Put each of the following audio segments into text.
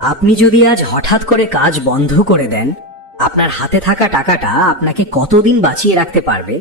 আপনি যদি আজ হঠাৎ করে কাজ বন্ধ করে দেন, আপনার হাতে থাকা টাকাটা আপনাকে কতদিন বাঁচিয়ে রাখতে পারবে?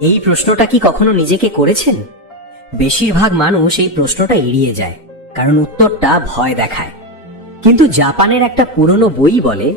এই প্রশ্নটা কি কখনো নিজেকে করেছেন? বেশিরভাগ মানুষ এই প্রশ্নটা এড়িয়ে যায়, কারণ উত্তরটা ভয় দেখায়। কিন্তু জাপানের একটা পুরনো বই বলে,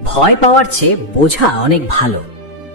ভয় পাওয়ার চেয়ে বোঝা অনেক ভালো,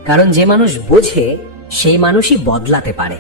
কারণ যে মানুষ বোঝে সেই মানুষই বদলাতে পারে।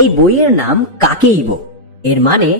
এই বইয়ের নাম কাকেইবো, এর মানে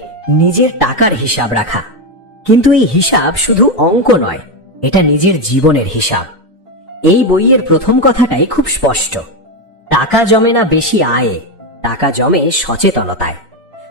নিজের টাকার হিসাব রাখা। কিন্তু এই হিসাব শুধু অঙ্ক নয়, এটা নিজের জীবনের হিসাব। এই বইয়ের প্রথম কথাটাই খুব স্পষ্ট, টাকা জমে না বেশি আয়ে, টাকা জমে সচেতনতায়।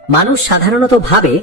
মানুষ সাধারণত ভাবে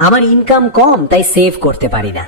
আমার ইনকাম কম তাই সেভ করতে পারি না,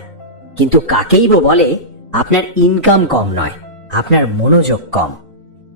কিন্তু কাকেইবো বলে আপনার ইনকাম কম নয়, আপনার মনোযোগ কম।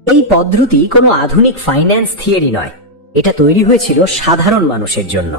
এই পদ্ধতি কোনো আধুনিক ফাইন্যান্স থিওরি নয়, এটা তৈরি হয়েছিল সাধারণ মানুষের জন্য,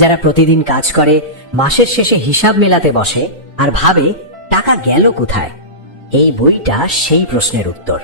যারা প্রতিদিন কাজ করে, মাসের শেষে হিসাব মেলাতে বসে আর ভাবে টাকা গেল কোথায়। এই বইটা সেই প্রশ্নের উত্তর।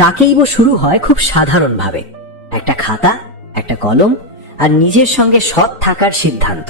কাকেইবো শুরু হয় খুব সাধারণ ভাবে, একটা খাতা, একটা কলম আর নিজের সঙ্গে সৎ থাকার সিদ্ধান্ত।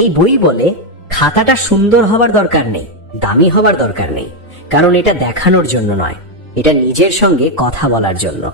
এই বই বলে খাতাটা সুন্দর হবার দরকার নেই, দামি হবার দরকার নেই, কারণ এটা দেখানোর জন্য নয়, এটা নিজের সঙ্গে কথা বলার জন্য।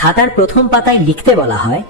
খাতার প্রথম পাতায় লিখতে বলা হয়,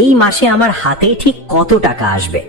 এই মাসে আমার হাতে ঠিক কত টাকা আসবে।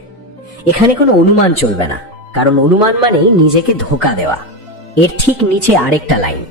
এখানে কোনো অনুমান চলবে না, কারণ অনুমান মানেই নিজেকে ধোঁকা দেওয়া। এর ঠিক নিচে আরেকটা লাইন,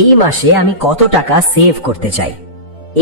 এই মাসে আমি কত টাকা সেভ করতে চাই।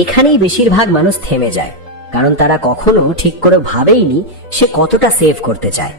এখানেই বেশিরভাগ মানুষ থেমে যায়, কারণ তারা কখনো ঠিক করে ভাবেইনি সে কতটা সেভ করতে চায়।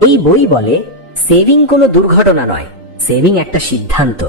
এই বই বলে সেভিং কোনো দুর্ঘটনা নয়, সেভিং একটা সিদ্ধান্ত।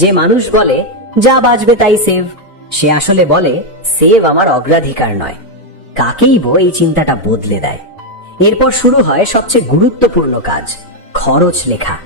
যে মানুষ বলে যা বাঁচবে তাই সেভ, সে আসলে বলে সেভ আমার অগ্রাধিকার নয়। কাকেইবো এই চিন্তাটা বদলে দেয়। এরপর শুরু হয় সবচেয়ে গুরুত্বপূর্ণ কাজ, খরচ লেখা।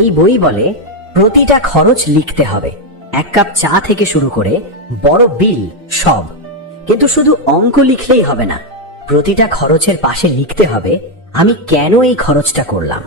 এই বই বলে প্রতিটা খরচ লিখতে হবে, এক কাপ চা থেকে শুরু করে বড় বিল সব। কিন্তু শুধু অঙ্ক লিখলেই হবে না, প্রতিটা খরচের পাশে লিখতে হবে আমি কেন এই খরচটা করলাম।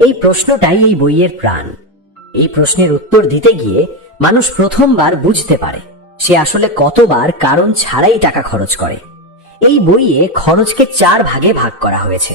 এই প্রশ্নটাই এই বইয়ের প্রাণ। এই প্রশ্নের উত্তর দিতে গিয়ে মানুষ প্রথমবার বুঝতে পারে সে আসলে কতবার কারণ ছাড়াই টাকা খরচ করে। এই বইয়ে খরচকে 4 ভাগে ভাগ করা হয়েছে।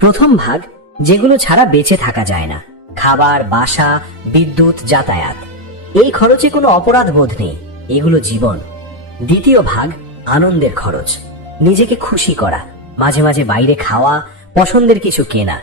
প্রথম ভাগ, যেগুলো ছাড়া বেঁচে থাকা যায় না, খাবার, বাসা, বিদ্যুৎ, যাতায়াত। এই খরচে কোনো অপরাধ বোধ নেই, এগুলো জীবন। দ্বিতীয় ভাগ, আনন্দের খরচ, নিজেকে খুশি করা, মাঝে মাঝে বাইরে খাওয়া, পছন্দের কিছু কেনা।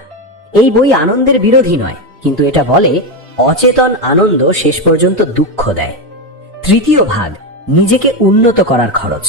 এই বই আনন্দের বিরোধী নয়, কিন্তু এটা বলে অচেতন আনন্দ শেষ পর্যন্ত দুঃখ দেয়। তৃতীয় ভাগ, নিজেকে উন্নত করার খরচ,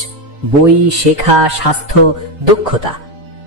বই, শেখা, স্বাস্থ্য, দক্ষতা।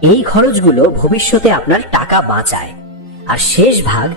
এই খরচগুলো ভবিষ্যতে আপনার টাকা বাঁচায়। আর শেষ ভাগ,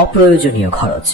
অপ্রয়োজনীয় খরচ।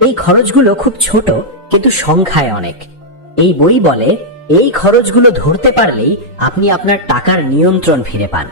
এই খরচগুলো খুব ছোট, কিন্তু সংখ্যায় অনেক। এই বই বলে এই খরচগুলো ধরতে পারলেই আপনি আপনার টাকার নিয়ন্ত্রণ ফিরে পান,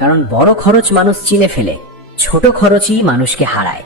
কারণ বড় খরচ মানুষ চিনে ফেলে, ছোট খরচই মানুষকে হারায়।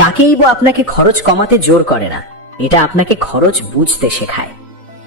কাকেইবো আপনাকে খরচ কমাতে জোর করে না, এটা আপনাকে খরচ বুঝতে শেখায়।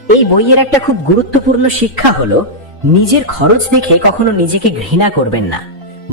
এই বইয়ের একটা খুব গুরুত্বপূর্ণ শিক্ষা হলো, নিজের খরচ দেখে কখনো নিজেকে ঘৃণা করবেন না।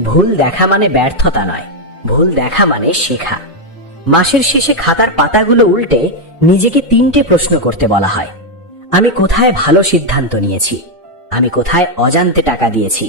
ভুল দেখা মানে ব্যর্থতা নয়, ভুল দেখা মানে শেখা। মাসের শেষে খাতার পাতাগুলো উল্টে নিজেকে 3টে প্রশ্ন করতে বলা হয়। আমি কোথায় ভালো সিদ্ধান্ত নিয়েছি, আমি কোথায় অজান্তে টাকা দিয়েছি,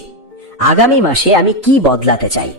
আগামী মাসে আমি কি বদলাতে চাই।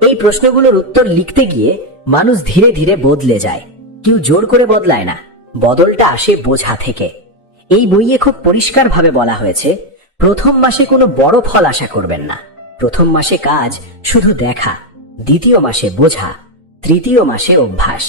এই প্রশ্নগুলোর উত্তর লিখতে গিয়ে মানুষ ধীরে ধীরে বদলে যায়। কেউ জোর করে বদলায় না, বদলটা আসে বোঝা থেকে। এই বইয়ে খুব পরিষ্কার ভাবে বলা হয়েছে, প্রথম মাসে কোনো বড় ফল আশা করবেন না। প্রথম মাসে কাজ শুধু দেখা, দ্বিতীয় মাসে বোঝা, তৃতীয় মাসে অভ্যাস।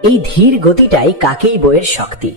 এই ধীর গতিটাই কাকেইবোর শক্তি।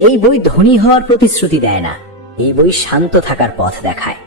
এই বই ধনী হওয়ার প্রতিশ্রুতি দেয় না, এই বই শান্ত থাকার পথ দেখায়।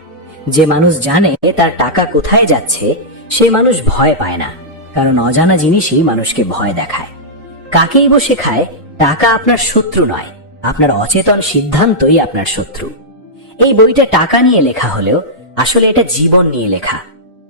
যে মানুষ জানে তার টাকা কোথায় যাচ্ছে, সে মানুষ ভয় পায় না, কারণ অজানা জিনিসই মানুষকে ভয় দেখায়। কাকেইবো শেখায় টাকা আপনার শত্রু নয়, আপনার অচেতন সিদ্ধান্তই আপনার শত্রু। এই বইটা টাকা নিয়ে লেখা হলেও আসলে এটা জীবন নিয়ে লেখা।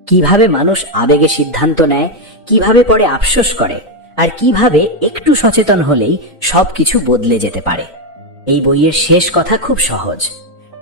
কিভাবে মানুষ আবেগে সিদ্ধান্ত নেয়, কিভাবে পরে আফসোস করে, আর কিভাবে একটু সচেতন হলেই সবকিছু বদলে যেতে পারে। এই বইয়ের শেষ কথা খুব সহজ,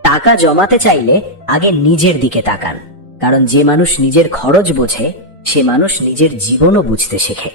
টাকা জমাতে চাইলে আগে নিজের দিকে তাকান, কারণ যে মানুষ নিজের খরচ বোঝে সে মানুষ নিজের জীবনও বুঝতে শেখে।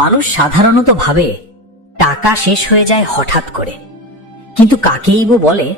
মানুষ সাধারণত ভাবে টাকা শেষ হয়ে যায় হঠাৎ করে, কিন্তু কাকেইবো বলে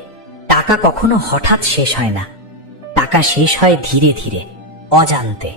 টাকা কখনো হঠাৎ শেষ হয় না, টাকা শেষ হয় ধীরে ধীরে, অজান্তে।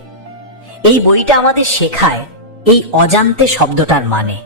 এই বইটা আমাদের শেখায় এই অজান্তে শব্দটার মানে।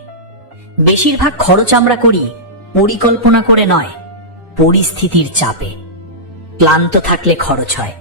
বেশিরভাগ খরচ আমরা করি পরিকল্পনা করে নয়, পরিস্থিতির চাপে। ক্লান্ত থাকলে খরচ হয়,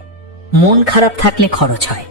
মন খারাপ থাকলে খরচ হয়,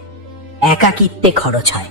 একাকিত্বে খরচ হয়,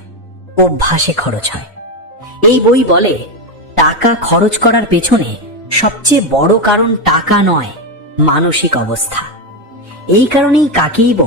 অভ্যাসে খরচ হয়। এই বই বলে টাকা খরচ করার পেছনে সবচেয়ে বড় কারণ টাকা নয়, মানসিক অবস্থা। এই কারণেই কাকেইব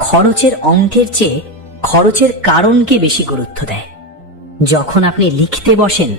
খরচের অঙ্কের চেয়ে খরচের কারণকে বেশি গুরুত্ব দেয়। যখন আপনি লিখতে বসেন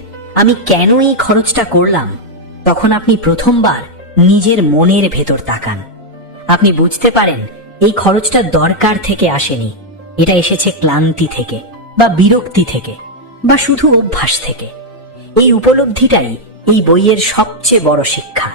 আমি কেন এই খরচটা করলাম, তখন আপনি প্রথমবার নিজের মনের ভেতর তাকান। আপনি বুঝতে পারেন এই খরচটা দরকার থেকে আসেনি, এটা এসেছে ক্লান্তি থেকে বা বিরক্তি থেকে বা শুধু অভ্যাস থেকে। এই উপলব্ধিটাই এই বইয়ের সবচেয়ে বড় শিক্ষা।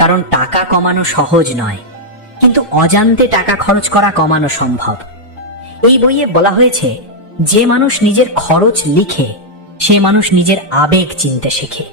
কারণ টাকা কমানো সহজ নয়, কিন্তু অজান্তে টাকা খরচ করা কমানো সম্ভব। এই বইয়ে বলা হয়েছে যে মানুষ নিজের খরচ লিখে সে মানুষ নিজের আবেগ চিনতে শেখে,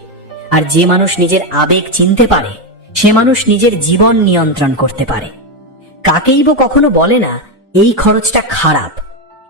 আর যে মানুষ নিজের আবেগ চিনতে পারে সে মানুষ নিজের জীবন নিয়ন্ত্রণ করতে পারে। কাকেইব কখনো বলে না এই খরচটা খারাপ,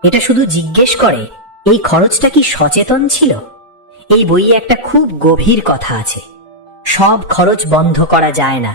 এটা শুধু জিজ্ঞেস করে এই খরচটা কি সচেতন ছিল। এই বইয়ে একটা খুব গভীর কথা আছে, সব খরচ বন্ধ করা যায় না,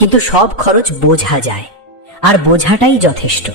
কিন্তু সব খরচ বোঝা যায়, আর বোঝাটাই যথেষ্ট।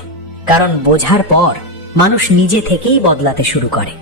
কারণ বোঝার পর মানুষ নিজে থেকেই বদলাতে শুরু করে।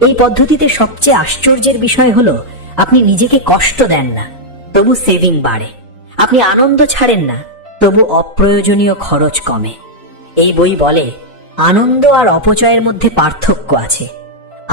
এই পদ্ধতিতে সবচেয়ে আশ্চর্যের বিষয় হলো আপনি নিজেকে কষ্ট দেন না, তবু সেভিং বাড়ে। আপনি আনন্দ ছাড়েন না, তবু অপ্রয়োজনীয় খরচ কমে। এই বই বলে আনন্দ আর অপচয়ের মধ্যে পার্থক্য আছে।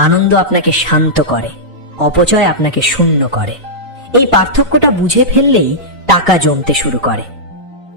আনন্দ আপনাকে শান্ত করে, অপচয় আপনাকে শূন্য করে। এই পার্থক্যটা বুঝে ফেললেই টাকা জমতে শুরু করে।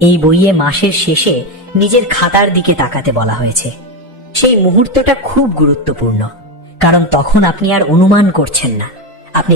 এই বইয়ে মাসের শেষে নিজের খাতার দিকে তাকাতে বলা হয়েছে। সেই মুহূর্তটা খুব গুরুত্বপূর্ণ, কারণ তখন আপনি আর অনুমান করছেন না, আপনি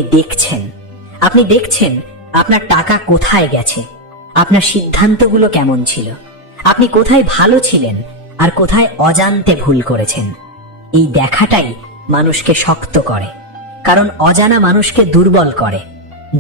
দেখছেন আপনার টাকা কোথায় গেছে, আপনার সিদ্ধান্তগুলো কেমন ছিল, আপনি কোথায় ভালো ছিলেন আর কোথায় অজান্তে ভুল করেছেন। এই দেখাটাই মানুষকে শক্ত করে, কারণ অজানা মানুষকে দুর্বল করে,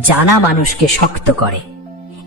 জানা মানুষকে শক্ত করে।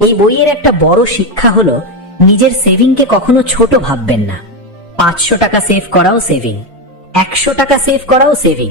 এই বইয়ের একটা বড় শিক্ষা হলো নিজের সেভিংকে কখনো ছোট ভাববেন না। 500 টাকা সেভ করাও সেভিং, 100 টাকা সেভ করাও সেভিং।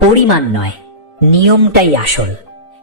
পরিমাণ নয়, নিয়মটাই আসল।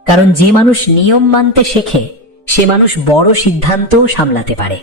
কারণ যে মানুষ নিয়ম মানতে শেখে সে মানুষ বড় সিদ্ধান্তও সামলাতে পারে।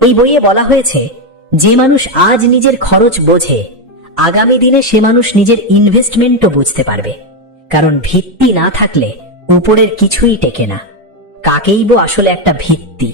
এই বইয়ে বলা হয়েছে যে মানুষ আজ নিজের খরচ বোঝে আগামী দিনে সে মানুষ নিজের ইনভেস্টমেন্টও বুঝতে পারবে। কারণ ভিত্তি না থাকলে উপরের কিছুই টেকে না। কাকেইব আসলে একটা ভিত্তি।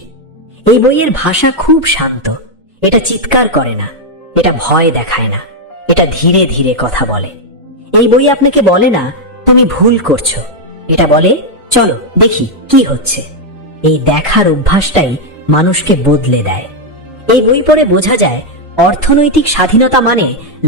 এই বইয়ের ভাষা খুব শান্ত, এটা চিৎকার করে না, এটা ভয় দেখায় না, এটা ধীরে ধীরে কথা বলে। এই বই আপনাকে বলে না তুমি ভুল করছো, এটা বলে চলো দেখি কি হচ্ছে। এই দেখার অভ্যাসটাই মানুষকে বদলে দেয়। এই বই পড়ে বোঝা যায় অর্থনৈতিক স্বাধীনতা মানে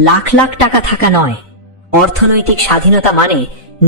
লাখ লাখ টাকা থাকা নয়। অর্থনৈতিক স্বাধীনতা মানে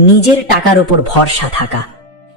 নিজের টাকার উপর ভরসা থাকা।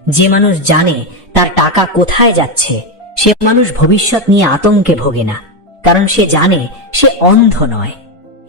যে মানুষ জানে তার টাকা কোথায় যাচ্ছে সে মানুষ ভবিষ্যৎ নিয়ে আতঙ্কে ভোগে না, কারণ সে জানে সে অন্ধ নয়।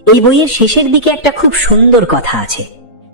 এই বইয়ের শেষের দিকে একটা খুব সুন্দর কথা আছে,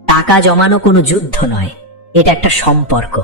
টাকা জমানো কোনো যুদ্ধ নয়, এটা একটা সম্পর্ক।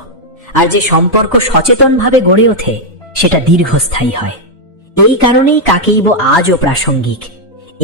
আর যে সম্পর্ক সচেতনভাবে গড়ে ওঠে সেটা দীর্ঘস্থায়ী হয়। এই কারণেই কাকেইব আজও প্রাসঙ্গিক।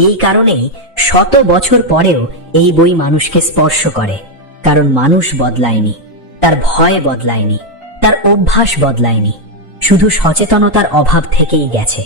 এই কারণেই 100 বছর পরেও এই বই মানুষকে স্পর্শ করে। কারণ মানুষ বদলায়নি, তার ভয় বদলায়নি, তার অভ্যাস বদলায়নি, শুধু সচেতনতার অভাব থেকেই গেছে।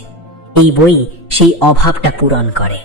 এই বই সেই অভাবটা পূরণ করে।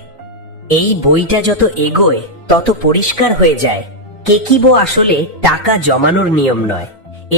এই বইটা যত এগোয় তত পরিষ্কার হয়ে যায় কেকিবো আসলে টাকা জমানোর নিয়ম নয়,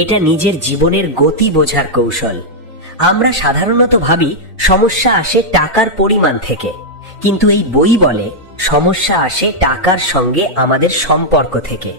এটা নিজের জীবনের গতি বোঝার কৌশল। আমরা সাধারণত ভাবি সমস্যা আসে টাকার পরিমাণ থেকে, কিন্তু এই বই বলে সমস্যা আসে টাকার সঙ্গে আমাদের সম্পর্ক থেকে।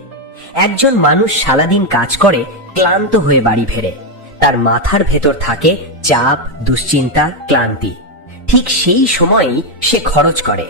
একজন মানুষ সারাদিন কাজ করে ক্লান্ত হয়ে বাড়ি ফেরে, তার মাথার ভেতর থাকে চাপ, দুশ্চিন্তা, ক্লান্তি। ঠিক সেই সময়ই সে খরচ করে,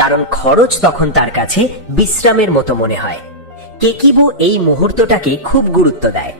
কারণ খরচ তখন তার কাছে বিশ্রামের মতো মনে হয়। কেকিবো এই মুহূর্তটাকে খুব গুরুত্ব দেয়।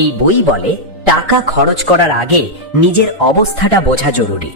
এই বই বলে টাকা খরচ করার আগে নিজের অবস্থাটা বোঝা জরুরি।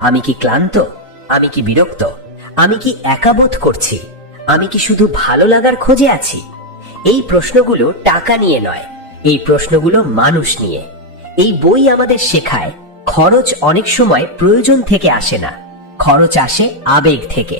আমি কি ক্লান্ত? আমি কি বিরক্ত? আমি কি একা বোধ করছি? আমি কি শুধু ভালো লাগার খোঁজে আছি? এই প্রশ্নগুলো টাকা নিয়ে নয়, এই প্রশ্নগুলো মানুষ নিয়ে। এই বই আমাদের শেখায় খরচ অনেক সময় প্রয়োজন থেকে আসে না, খরচ আসে আবেগ থেকে।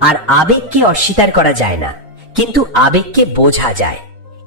আর আবেগকে অস্বীকার করা যায় না, কিন্তু আবেগকে বোঝা যায়।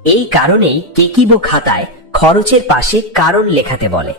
এই কারণেই কেকিবো খাতায় খরচের পাশে কারণ লেখাতে বলে।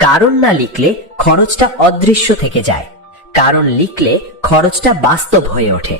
কারণ না লিখলে খরচটা অদৃশ্য থেকে যায়, কারণ লিখলে খরচটা বাস্তব হয়ে ওঠে।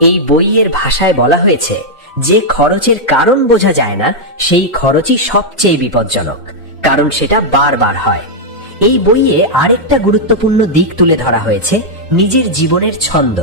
এই বইয়ের ভাষায় বলা হয়েছে, যে খরচের কারণ বোঝা যায় না সেই খরচই সবচেয়ে বিপজ্জনক, কারণ সেটা বারবার হয়। এই বইয়ে আরেকটা গুরুত্বপূর্ণ দিক তুলে ধরা হয়েছে, নিজের জীবনের ছন্দ।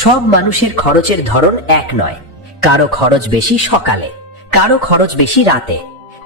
সব মানুষের খরচের ধরন এক নয়। কারো খরচ বেশি সকালে, কারো খরচ বেশি রাতে,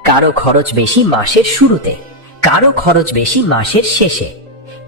কারো খরচ বেশি মাসের শুরুতে, কারো খরচ বেশি মাসের শেষে।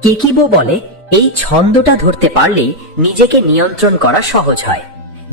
কেকিবো বলে, এই ছন্দটা ধরতে পারলেই নিজেকে নিয়ন্ত্রণ করা সহজ হয়।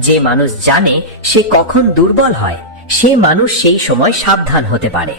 যে মানুষ জানে সে কখন দুর্বল হয়, সে মানুষ সেই সময় সাবধান হতে পারে।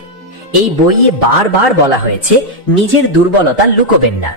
এই বইয়ে বারবার বলা হয়েছে, নিজের দুর্বলতা লুকোবেন না।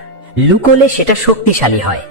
লুকোলে সেটা শক্তিশালী হয়,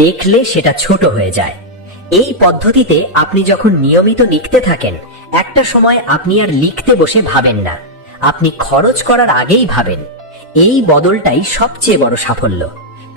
দেখলে সেটা ছোট হয়ে যায়। এই পদ্ধতিতে আপনি যখন নিয়মিত লিখতে থাকেন, একটা সময় আপনি আর লিখতে বসে ভাবেন না, আপনি খরচ করার আগেই ভাবেন। এই বদলটাই সবচেয়ে বড় সাফল্য,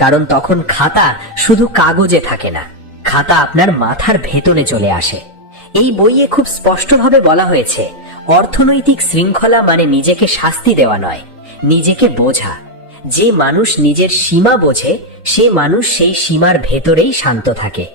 কারণ তখন খাতা শুধু কাগজে থাকে না, খাতা আপনার মাথার ভেতরে চলে আসে। এই বইয়ে খুব স্পষ্টভাবে বলা হয়েছে, অর্থনৈতিক শৃঙ্খলা মানে নিজেকে শাস্তি দেওয়া নয়, নিজেকে বোঝা। যে মানুষ নিজের সীমা বোঝে, সে মানুষ সেই সীমার ভেতরেই শান্ত থাকে।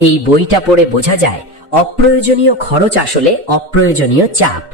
এই বইটা পড়ে বোঝা যায়, অপ্রয়োজনীয় খরচ আসলে অপ্রয়োজনীয় চাপ।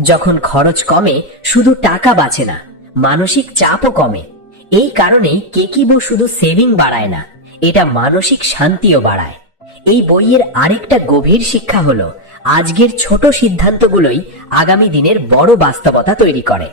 যখন খরচ কমে, শুধু টাকা বাঁচে না, মানসিক চাপও কমে। এই কারণেই কেকিবো শুধু সেভিং বাড়ায় না, এটা মানসিক শান্তিও বাড়ায়। এই বইয়ের আরেকটা গভীর শিক্ষা হলো, আজকের ছোট সিদ্ধান্তগুলোই আগামী দিনের বড় বাস্তবতা তৈরি করে।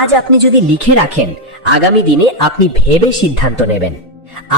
আজ আপনি যদি লিখে রাখেন, আগামী দিনে আপনি ভেবে সিদ্ধান্ত নেবেন।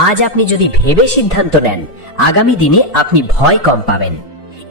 আজ আপনি যদি ভেবে সিদ্ধান্ত নেন, আগামী দিনে আপনি ভয় কম পাবেন।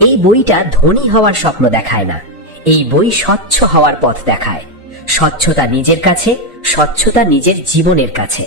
এই বইটা ধনী হওয়ার স্বপ্ন দেখায় না, এই বই স্বচ্ছ হওয়ার পথ দেখায়। স্বচ্ছতা নিজের কাছে, স্বচ্ছতা নিজের জীবনের কাছে।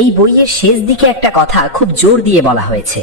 এই বইয়ের শেষ দিকে একটা কথা খুব জোর দিয়ে বলা হয়েছে,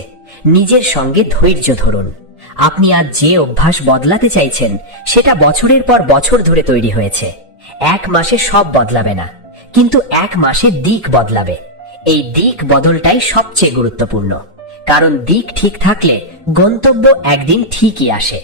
নিজের সঙ্গে ধৈর্য ধরুন। আপনি আজ যে অভ্যাস বদলাতে চাইছেন, সেটা বছরের পর বছর ধরে তৈরি হয়েছে। এক মাসে সব বদলাবে না, কিন্তু এক মাসে দিক বদলাবে। এই দিক বদলটাই সবচেয়ে গুরুত্বপূর্ণ, কারণ দিক ঠিক থাকলে গন্তব্য একদিন ঠিকই আসে।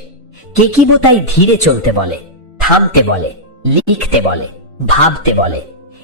কেকিবো তাই ধীরে চলতে বলে, থামতে বলে, লিখতে বলে, ভাবতে বলে।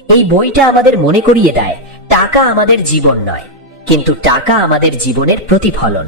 এই বইটা আমাদের মনে করিয়ে দেয়, টাকা আমাদের জীবন নয়, কিন্তু টাকা আমাদের জীবনের প্রতিফলন।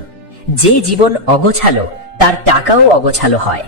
যে জীবন অগোছালো, তার টাকাও অগোছালো হয়।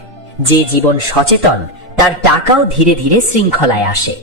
যে জীবন সচেতন, তার টাকাও ধীরে ধীরে শৃঙ্খলায় আসে।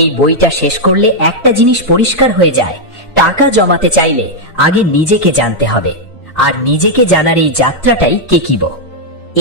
এই বইটা শেষ করলে একটা জিনিস পরিষ্কার হয়ে যায়, টাকা জমাতে চাইলে আগে নিজেকে জানতে হবে, আর নিজেকে জানার এই যাত্রাটাই কেকিবো।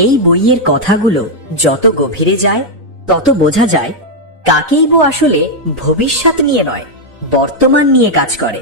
এই বইয়ের কথাগুলো যত গভীরে যায়, তত বোঝা যায়, কাকেইবো আসলে ভবিষ্যৎ নিয়ে নয়, বর্তমান নিয়ে কাজ করে।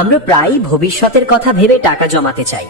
আমরা প্রায়ই ভবিষ্যতের কথা ভেবে টাকা জমাতে চাই,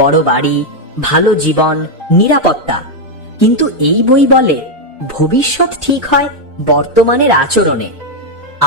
বড় বাড়ি, ভালো জীবন, নিরাপত্তা। কিন্তু এই বই বলে, ভবিষ্যৎ ঠিক হয় বর্তমানের আচরণে।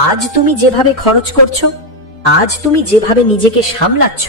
আজ তুমি যেভাবে খরচ করছো, আজ তুমি যেভাবে নিজেকে সামলাচ্ছ,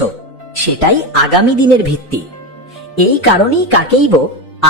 সেটাই আগামী দিনের ভিত্তি। এই কারণেই কাকেইবো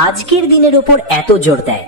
আজকের দিনের ওপর এত জোর দেয়।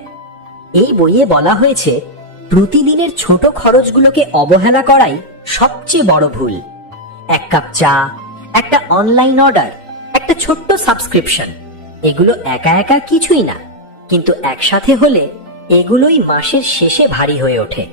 এই বইয়ে বলা হয়েছে, প্রতিদিনের ছোট খরচগুলোকে অবহেলা করাই সবচেয়ে বড় ভুল। এক কাপ চা, একটা অনলাইন অর্ডার, একটা ছোট্ট সাবস্ক্রিপশন, এগুলো একা একা কিছুই না, কিন্তু একসাথে হলে এগুলোই মাসের শেষে ভারী হয়ে ওঠে।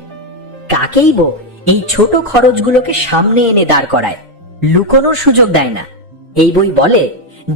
কাকেইবো এই ছোট খরচগুলোকে সামনে এনে দাঁড় করায়, লুকোনোর সুযোগ দেয় না। এই বই বলে,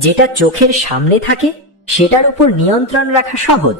যেটা চোখের সামনে থাকে সেটার উপর নিয়ন্ত্রণ রাখা সহজ,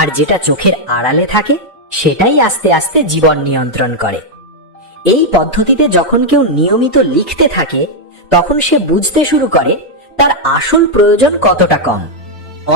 আর যেটা চোখের আড়ালে থাকে সেটাই আস্তে আস্তে জীবন নিয়ন্ত্রণ করে। এই পদ্ধতিতে যখন কেউ নিয়মিত লিখতে থাকে, তখন সে বুঝতে শুরু করে তার আসল প্রয়োজন কতটা কম।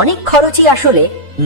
অনেক খরচই আসলে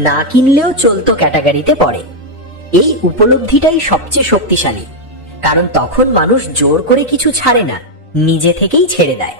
না কিনলেও চলতো ক্যাটাগরিতে পড়ে। এই উপলব্ধিটাই সবচেয়ে শক্তিশালী, কারণ তখন মানুষ জোর করে কিছু ছাড়ে না, নিজে থেকেই ছেড়ে দেয়।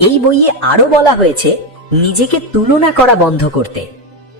এই বইয়ে আরো বলা হয়েছে, নিজেকে তুলনা করা বন্ধ করতে।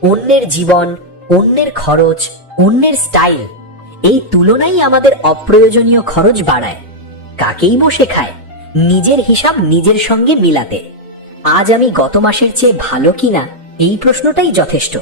অন্যের জীবন, অন্যের খরচ, অন্যের স্টাইল, এই তুলনাই আমাদের অপ্রয়োজনীয় খরচ বাড়ায়। কাকেইবো শেখায় নিজের হিসাব নিজের সঙ্গে মিলাতে। আজ আমি গত মাসের চেয়ে ভালো কিনা, এই প্রশ্নটাই যথেষ্ট।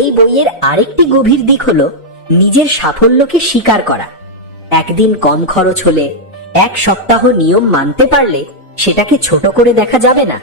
এই বইয়ের আরেকটি গভীর দিক হলো নিজের সাফল্যকে স্বীকার করা। একদিন কম খরচ হলে, এক সপ্তাহ নিয়ম মানতে পারলে সেটাকে ছোট করে দেখা যাবে না।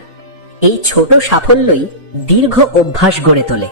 এই ছোট সাফল্যই দীর্ঘ অভ্যাস গড়ে তোলে।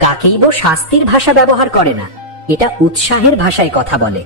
কাকেইবো শাস্তির ভাষা ব্যবহার করে না, এটা উৎসাহের ভাষায় কথা বলে।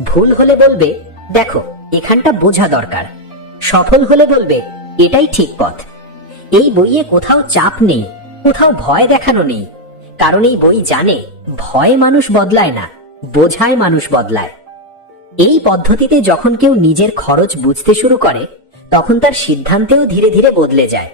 ভুল হলে বলবে, দেখো এখানটা বোঝা দরকার। সফল হলে বলবে, এটাই ঠিক পথ। এই বইয়ে কোথাও চাপ নেই, কোথাও ভয় দেখানো নেই, কারণ এই বই জানে ভয় মানুষ বদলায় না, বোঝায় মানুষ বদলায়। এই পদ্ধতিতে যখন কেউ নিজের খরচ বুঝতে শুরু করে, তখন তার সিদ্ধান্তেও ধীরে ধীরে বদলে যায়।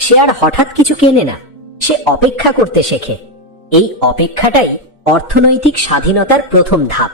সে আর হঠাৎ কিছু কেনে না, সে অপেক্ষা করতে শেখে। এই অপেক্ষাটাই অর্থনৈতিক স্বাধীনতার প্রথম ধাপ।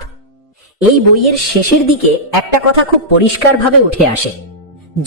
এই বইয়ের শেষের দিকে একটা কথা খুব পরিষ্কারভাবে উঠে আসে,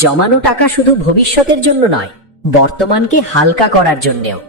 জমানো টাকা শুধু ভবিষ্যতের জন্য নয়, বর্তমানকে হালকা করার জন্যেও।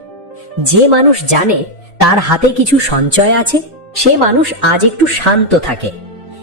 যে মানুষ জানে তার হাতে কিছু সঞ্চয় আছে, সে মানুষ আজ একটু শান্ত থাকে।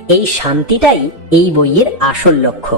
এই শান্তিটাই এই বইয়ের আসল লক্ষ্য।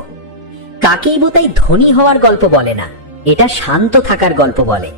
কাকেইবো তাই ধনী হওয়ার গল্প বলে না, এটা শান্ত থাকার গল্প বলে।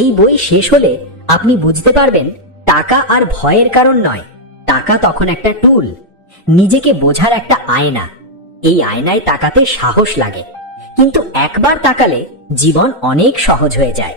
এই বই শেষ হলে আপনি বুঝতে পারবেন টাকা আর ভয়ের কারণ নয়, টাকা তখন একটা টুল, নিজেকে বোঝার একটা আয়না। এই আয়নায় তাকাতে সাহস লাগে, কিন্তু একবার তাকালে জীবন অনেক সহজ হয়ে যায়।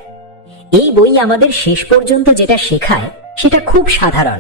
এই বই আমাদের শেষ পর্যন্ত যেটা শেখায় সেটা খুব সাধারণ।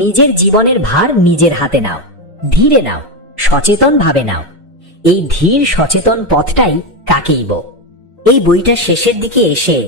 নিজের জীবনের ভার নিজের হাতে নাও, ধীরে নাও, সচেতন ভাবে নাও। এই ধীর সচেতন পথটাই কাকেইবো। এই বইটা শেষের দিকে এসে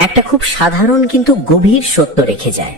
একটা খুব সাধারণ কিন্তু গভীর সত্য রেখে যায়।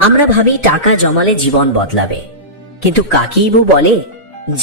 আমরা ভাবি টাকা জমালে জীবন বদলাবে, কিন্তু কাকেইবো বলে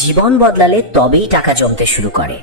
জীবন বদলালে তবেই টাকা জমতে শুরু করে।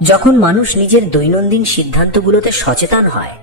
যখন মানুষ নিজের দৈনন্দিন সিদ্ধান্তগুলোতে সচেতন হয়,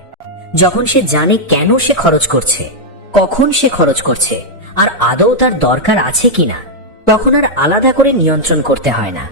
যখন সে জানে কেন সে খরচ করছে, কখন সে খরচ করছে, আর আদৌ তার দরকার আছে কিনা, তখন আর আলাদা করে নিয়ন্ত্রণ করতে হয় না।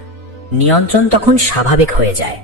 নিয়ন্ত্রণ তখন স্বাভাবিক হয়ে যায়।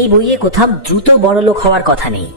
এই বইয়ে কোথাও দ্রুত বড়লোক হওয়ার কথা নেই,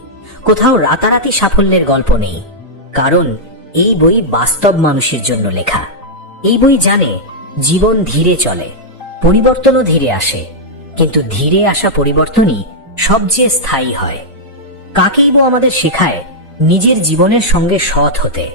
কোথাও রাতারাতি সাফল্যের গল্প নেই, কারণ এই বই বাস্তব মানুষের জন্য লেখা। এই বই জানে জীবন ধীরে চলে, পরিবর্তনও ধীরে আসে, কিন্তু ধীরে আসা পরিবর্তনই সবচেয়ে স্থায়ী হয়। কাকেইবো আমাদের শেখায় নিজের জীবনের সঙ্গে সৎ হতে।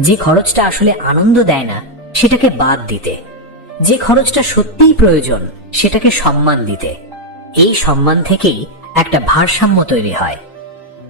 যে খরচটা আসলে আনন্দ দেয় না সেটাকে বাদ দিতে, যে খরচটা সত্যিই প্রয়োজন সেটাকে সম্মান দিতে। এই সম্মান থেকেই একটা ভারসাম্য তৈরি হয়।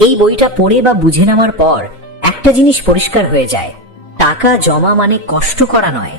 এই বইটা পড়ে বা বুঝে নেওয়ার পর একটা জিনিস পরিষ্কার হয়ে যায়, টাকা জমা মানে কষ্ট করা নয়,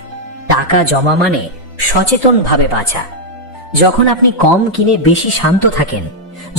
টাকা জমা মানে সচেতন ভাবে বাঁচা। যখন আপনি কম কিনে বেশি শান্ত থাকেন,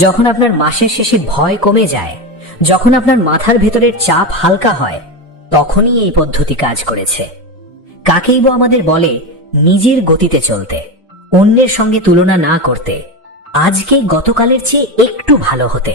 যখন আপনার মাসের শেষে ভয় কমে যায়, যখন আপনার মাথার ভেতরের চাপ হালকা হয়, তখনই এই পদ্ধতি কাজ করেছে। কাকেইবো আমাদের বলে নিজের গতিতে চলতে, অন্যের সঙ্গে তুলনা না করতে, আজকে গতকালের চেয়ে একটু ভালো হতে।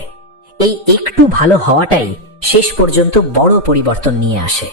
এই একটু ভালো হওয়াটাই শেষ পর্যন্ত বড় পরিবর্তন নিয়ে আসে।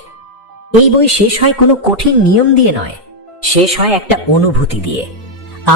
এই বই শেষ হয় কোনো কঠিন নিয়ম দিয়ে নয়, শেষ হয় একটা অনুভূতি দিয়ে।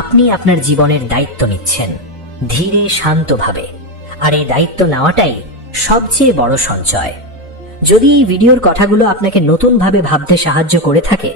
আপনি আপনার জীবনের দায়িত্ব নিচ্ছেন ধীরে শান্তভাবে, আর এই দায়িত্ব নেওয়াটাই সবচেয়ে বড় সঞ্চয়। যদি এই ভিডিওর কথাগুলো আপনাকে নতুন ভাবে ভাবতে সাহায্য করে থাকে,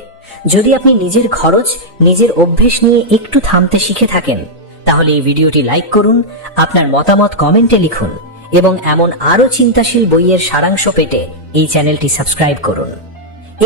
যদি আপনি নিজের খরচ, নিজের অভ্যেস নিয়ে একটু থামতে শিখে থাকেন, তাহলে এই ভিডিওটি লাইক করুন, আপনার মতামত কমেন্টে লিখুন, এবং এমন আরো চিন্তাশীল বইয়ের সারাংশ পেতে এই চ্যানেলটি সাবস্ক্রাইব করুন।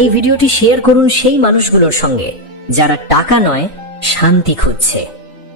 এই ভিডিওটি শেয়ার করুন সেই মানুষগুলোর সঙ্গে যারা টাকা নয়, শান্তি খুঁজছে।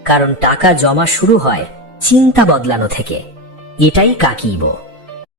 কারণ টাকা জমা শুরু হয় চিন্তা বদলানো থেকে। এটাই কাকেইবো।